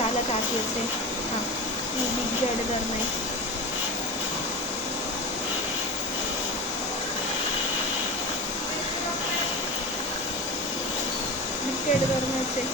തല കാട്ടി വെച്ചേ. ആ ഈ ബിഗ്ഗായിട്ട് തുറന്നേ. ബിഗ്ഗായിട്ട് തുറന്ന് വെച്ചേ.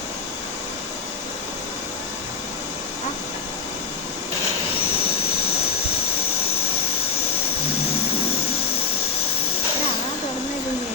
ആ തുറന്നേ കുഞ്ഞേ.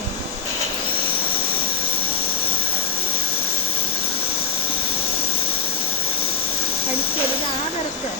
കടിക്കരുത്. ആ തുറക്ക്.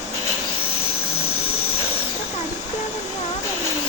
കടിക്കാതെ നീ ആ തുറന്നു.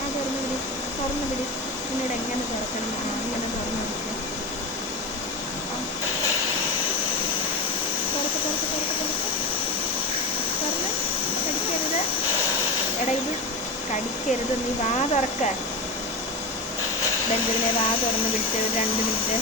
ആ തുറന്നു പിടി. പിന്നീട് എങ്ങനെ തുറക്കണം? അങ്ങനെ തുറന്നു വെച്ചേ. തുറന്ന്. കടിക്കരുത്. എടാ ഇത് കടിക്കരുത്. നീ വാ തുറക്ക. ബെഞ്ചമിനെ വാ തുറന്ന് പിടിച്ച് 2 മിനിറ്റ്.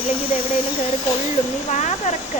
ഇല്ലെങ്കിൽ ഇത് എവിടെയെങ്കിലും കയറി കൊള്ളും. നീ വാ തുറക്ക.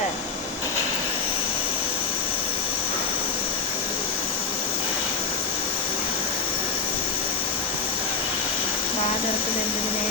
വാ തുറക്ക് ബെഞ്ചമിനെ.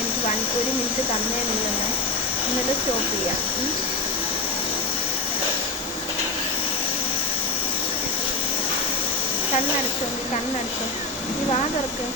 എനിക്ക് 1 മിനിറ്റ് തന്നേ നില്ലെന്ന്. എന്നിട്ട് സ്റ്റോപ്പ് ചെയ്യാം. കണ്ണടച്ചോ. നീ കണ്ണടച്ചോ. നീ വാ തുറക്ക്.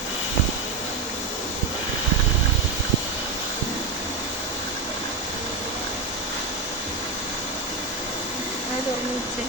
അത് തുറന്നു വെച്ചേ.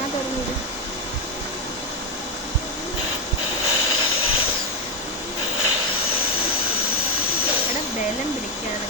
ആ തുറന്നിട്. എടാ ബലം പിടിക്കാതെ.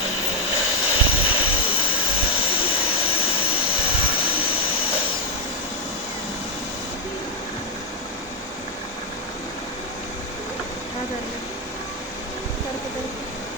ആ തുറന്ന്.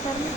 തുറന്ന്.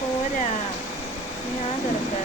പോരാ. നീ ആ തുറക്ക്.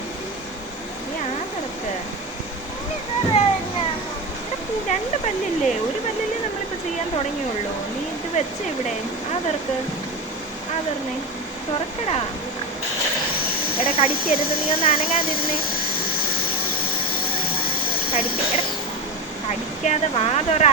2 പല്ലില്ലേ? 1 പല്ലില്ലേ നമ്മളിപ്പോൾ ചെയ്യാൻ തുടങ്ങിയുള്ളൂ. നീ ഇത് വെച്ചേ ഇവിടെ. ആ തുറക്ക്. ആ തുറന്നേ. തുറക്കടാ. എടാ കടിക്കരുത്. നീ ഒന്ന് അനങ്ങാതിരുന്നേ. കടിക്കാതെ വാ തുറ.